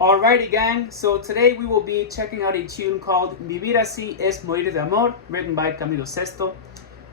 Alrighty gang, so today we will be checking out a tune called Vivir así es Morir de Amor, written by Camilo Sesto.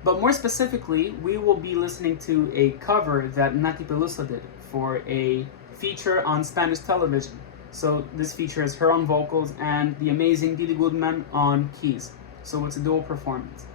But more specifically, we will be listening to a cover that Nathy Peluso did for a feature on Spanish television. So this feature is her on vocals and the amazing Didi Gudman on keys. So it's a dual performance.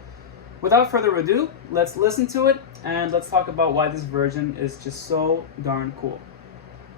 Without further ado, let's listen to it and let's talk about why this version is just so darn cool.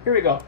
Here we go.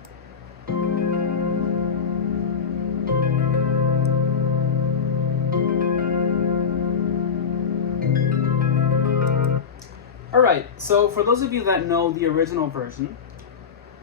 Alright, so for those of you that know the original version,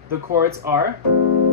the chords are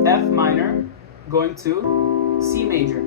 F minor going to C major.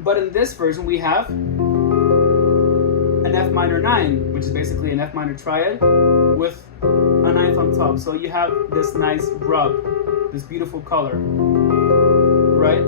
But in this version we have an F minor 9, which is basically an F minor triad with a ninth on top. So you have this nice rub, this beautiful color, right?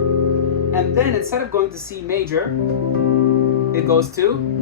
And then instead of going to C major, it goes to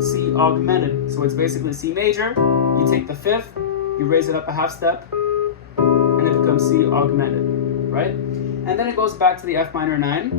C augmented. So it's basically C major, you take the fifth, you raise it up a half step, and it becomes C augmented, right? And then it goes back to the F minor 9,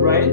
right?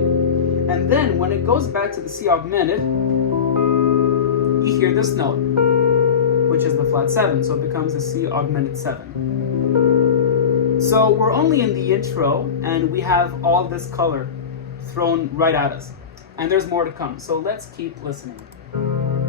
And then when it goes back to the C augmented, you hear this note, which is the flat 7, so it becomes a C augmented 7. So we're only in the intro, and we have all this color thrown right at us. And there's more to come, so let's keep listening.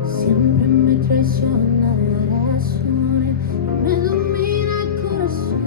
Siempre me traiciona la razón y me domina el corazón.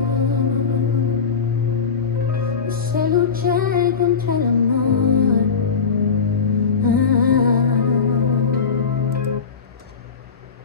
No sé luchar contra el amor.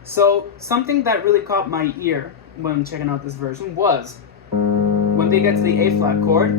So something that really caught my ear when checking out this version was when they get to the A flat chord,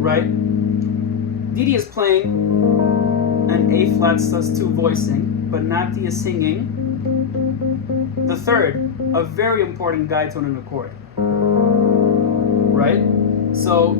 right? Didi is playing an A flat sus2 voicing, but Nathy is singing the third, a very important guide tone in the chord, right? So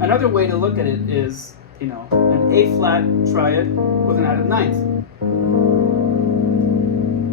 another way to look at it is, an A flat triad with an added ninth.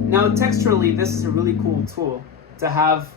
Now texturally, this is a really cool tool to have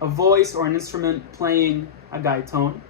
a voice or an instrument playing a guide tone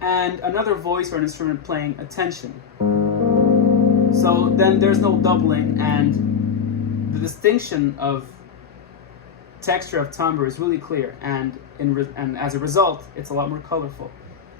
and another voice or an instrument playing a tension. So then there's no doubling, and the distinction of texture of timbre is really clear, and as a result, it's a lot more colorful.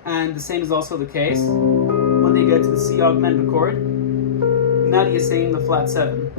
And the same is also the case when they get to the C augmented chord. Nathy is singing the flat 7.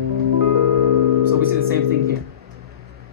So we see the same thing here.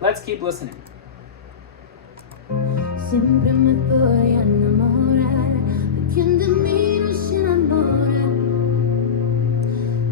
Let's keep listening. Siempre me voy a enamorar de quien de mí no se enamora.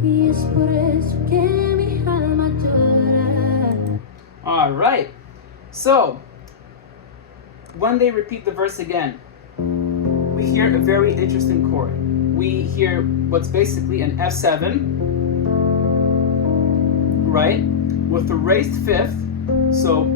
Y es por eso que mi alma llora. All right. So when they repeat the verse again, we hear a very interesting chord. We hear what's basically an F7, right, with the raised fifth. So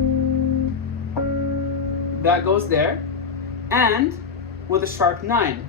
that goes there, and with a sharp 9.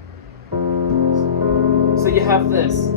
So you have this.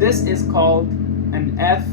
This is called an F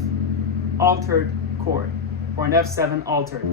altered chord, or an F7 altered.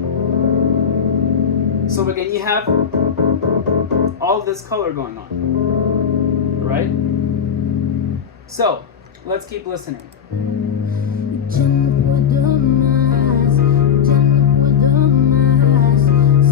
So again, you have all this color going on, right? So let's keep listening. Ya no puedo más, ya no puedo más.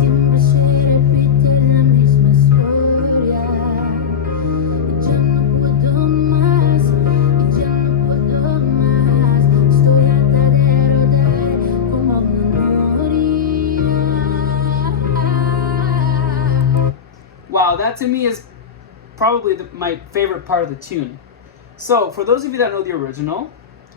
Siempre se repite la misma historia. Ya no puedo más, ya no puedo más. Estoy harta de rodar como una morirá. Wow, that to me is probably my favorite part of the tune. So for those of you that know the original,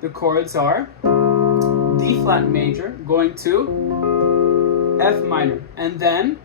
the chords are D flat major going to F minor, and then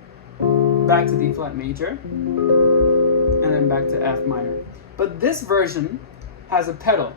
back to D flat major, and then back to F minor. But this version has a pedal.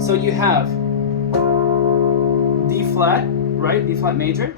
So you have D flat, right? D flat major.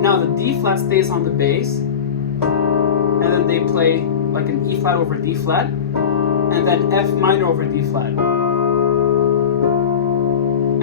Now the D flat stays on the bass, and then they play like an E flat over D flat, and then F minor over D flat.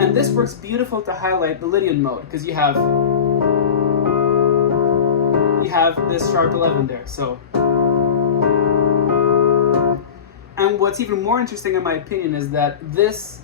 And this works beautiful to highlight the Lydian mode, because you have have this sharp 11 there. So, and what's even more interesting in my opinion is that this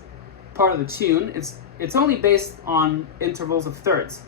part of the tune, it's only based on intervals of thirds.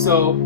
So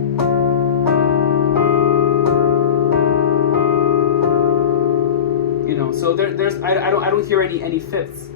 so there's I don't hear any fifths.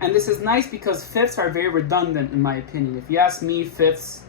And this is nice because fifths are very redundant in my opinion. If you ask me, fifths,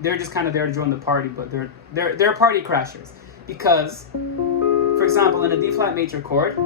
they're just kind of there to join the party, but they're party crashers. Because, for example, in a D flat major chord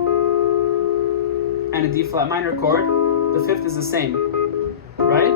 and a D flat minor chord, the fifth is the same, right?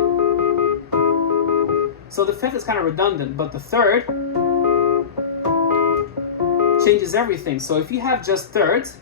So the fifth is kind of redundant, but the third changes everything. So if you have just thirds,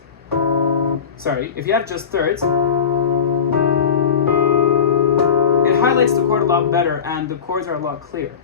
it highlights the chord a lot better and the chords are a lot clearer.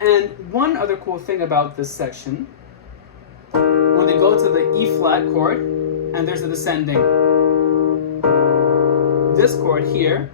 And one other cool thing about this section, when they go to the E flat chord and there's a descending, this chord here,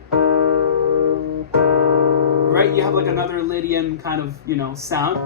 right, you have like another Lydian kind of, sound,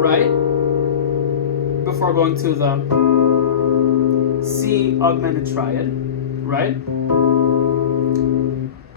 right? Before going to the C augmented triad, right?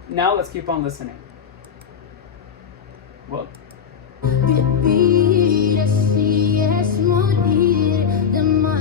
Now let's keep on listening. Well. Vivir así es morir de amor.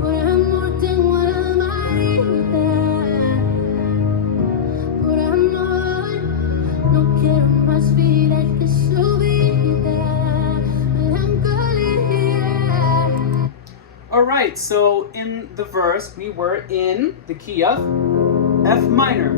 Por amor tengo la vida. Por amor no quiero más vida que su vida. Melancolía. Alright, so in the verse we were in the key of F minor.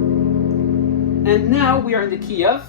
And now we are in the key of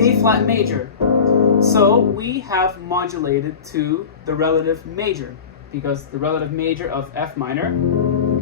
A flat major. So we have modulated to the relative major because the relative major of F minor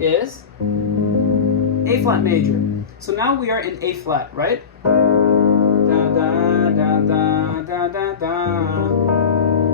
is A flat major. So now we are in A flat, right? Da da da da da da da.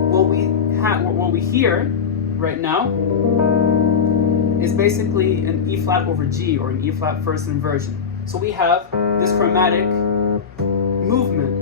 What we hear right now is basically an E flat over G, or an E flat first inversion. So we have this chromatic movement.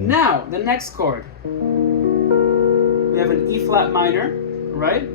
Now, the next chord. We have an E flat minor, right?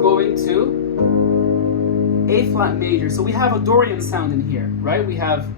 Going to A flat major. So we have a Dorian sound in here, right? We have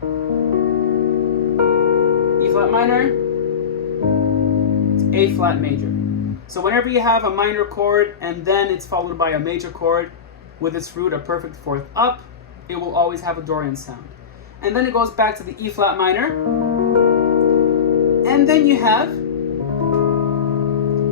E flat minor, A flat major. So whenever you have a minor chord and then it's followed by a major chord with its root a perfect fourth up, it will always have a Dorian sound. And then it goes back to the E flat minor. And then you have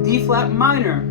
D flat minor.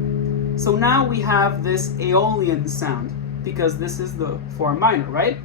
So now we have this Aeolian sound because this is the 4 minor, right?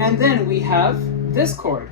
And then we have this chord.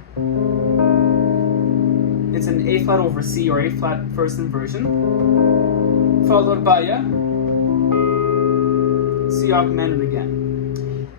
It's an A flat over C, or A flat first inversion, followed by a C augmented again.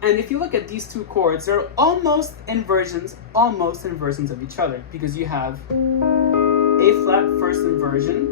And if you look at these two chords, they're almost inversions of each other, because you have A flat first inversion,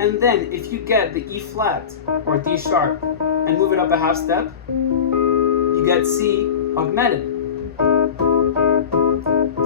and then if you get the E flat or D sharp and move it up a half step, you get C augmented.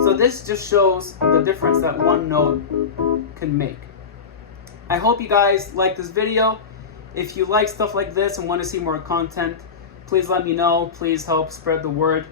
So this just shows the difference that one note can make. I hope you guys like this video. If you like stuff like this and want to see more content, please let me know. Please help spread the word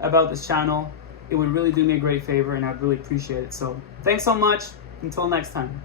about this channel. It would really do me a great favor and I'd really appreciate it. So thanks so much. Until next time.